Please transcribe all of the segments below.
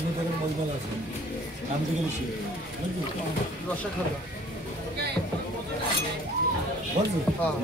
অন্য ধরনের মজমাল আছে নাম থেকে বেশি রসা খাবে বলছি হ্যাঁ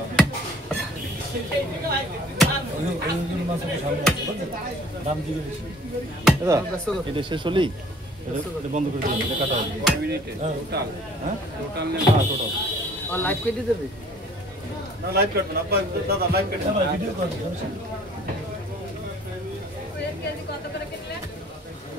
ওই মাছের সামনে আছে বুঝলি নাম থেকে বেশি এটা শেষ হলেই এটা বন্ধ করে দিলাম এটা কাটা হবে টোটাল হ্যাঁ টোটাল টোটাল আর লাইভ কেটে দেবে না লাইভ কাটবেন আপা দাদা লাইভ কাটবেন ভিডিও করবে কত করে কিনলেন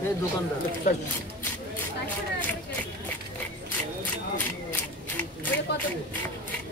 এই দোকানদার কত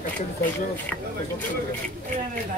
একসাথে চাইছো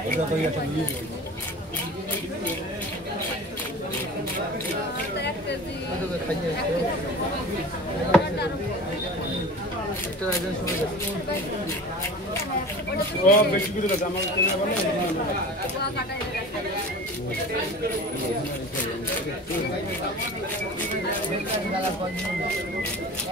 এটা তো একটা নিয়ে এক কেজি খাইয়ে একটা একজন শুনে যাবে ও বেশি করে দাও আমার কেনা বলে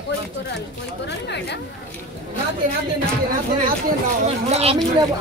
কই কোরাল না এটা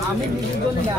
আমি নিজের জন্য না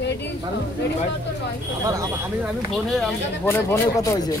রেডি কত রয় আমি ফোনে কত হয়েছে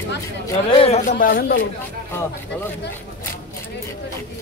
একদম আসেন বলো হ্যাঁ ভালো রেডি করে দিও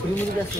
ঘুরি ব্যস্ত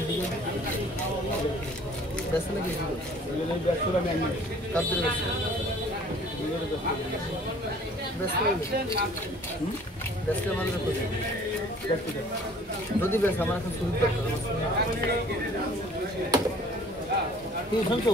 ব্যস্ত নাকি ব্যস্ত আমি আনি কাপড় ব্যস্ত ব্যস্ত আমাদের যদি ব্যস্ত আমার এখন শুরু দরকার কি শুনছো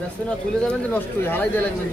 ব্যস্ত না তুলে যাবেন যে নষ্ট হয়ে হারাই দিয়ে লাগবে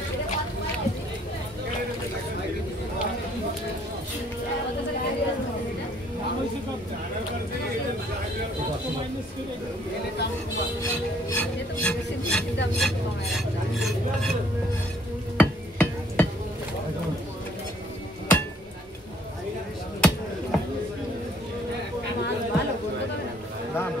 না না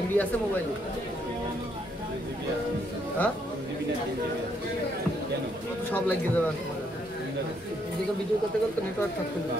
এমবি আছে মোবাইলে হ্যাঁ সব লাগিয়ে দেবে এদিকে ভিডিও করতে করতে নেটওয়ার্ক থাকতে না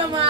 মামা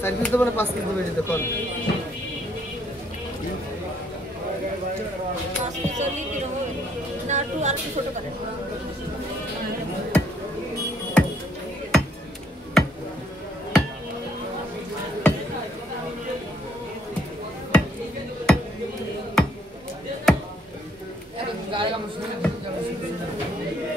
সার্ভিস দেবো না 5 পিস দেবে দেখুন আর কি ছোট করে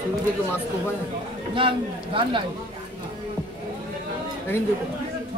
শুরু থেকে মাছ খুব হয় না গান নাই হিন্দি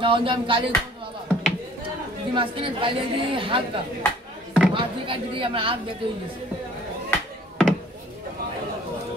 না ওই আমি কাজে করবো বাবা যদি মাছ কিনে কাজে দিই হাতটা মাছ দিয়ে কাটে দিই আমার হাত বেঁকে হয়ে গেছে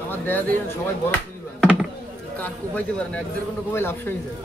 আমার দেয়া দিয়ে সবাই বড় চুরি বানায় কাঠ কোপাইতে পারে না 1-1.5 ঘন্টা কোপাই লাভ হয়ে যায়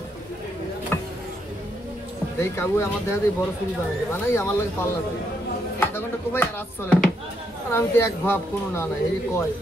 এই কাবু আমার দেয়া দিয়ে বড় চুরি বানাই আমার লাগে পাল্লা দেয় 1/2 ঘন্টা কোপাই আর রাত চলে আর আমি তো এক ভাব কোনো না না এই কয়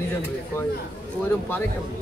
নিজের কয় ওইরকম পারে কেমন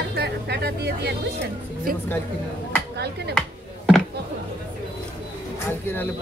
আর ফেটা দিয়ে দিয়ে বুঝছেন চিংড়ি মাছ কালকে নিয়ে নেবো। কালকে নেব কখন কালকে নাহলে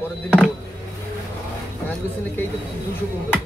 পরের দিন বল কাল বেশি না কেইটা 200 কমবে 200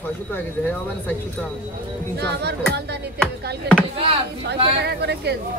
600 টাকা কেজি হ্যাঁ হবে না 400 টাকা 380 না আমার টাকা গোয়ালদা নিতে হবে কালকে নিবি 600 টাকা করে কেজি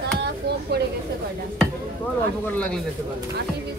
তা কম পড়ে গেছে কয়টা তোর অল্প করে লাগলে নিতে পারবে 80 পিস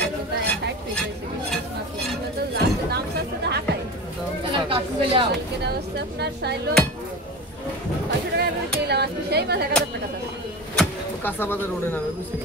কিন্তু তাই 60 পিস হয়েছে তো লাস্টে দাম চাচ্ছে তো হাঁকাই কাকু গেলে কেনা অবস্থা আপনার চাইলো 500 টাকা করে কিনলাম আজকে সেই মাছ 1000 টাকা দাম কাঁচা বাজার ওঠে নামে বুঝছি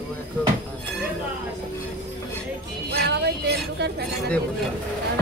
ওই আমার ওই তেল দোকান ফেটা দেবো। কারণ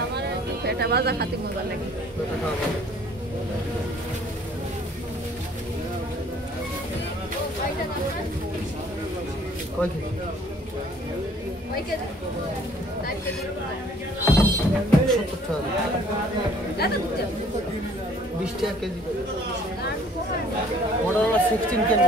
আমার একটু ফেটা ভাজা খাতে মজা লাগে কয়টা দাম না? কয় কেজি কয় কেজি 4 কেজি 70 টাকা এত দিতে হবে 20 টাকা কেজি আর মোটামুটি 16 কেজি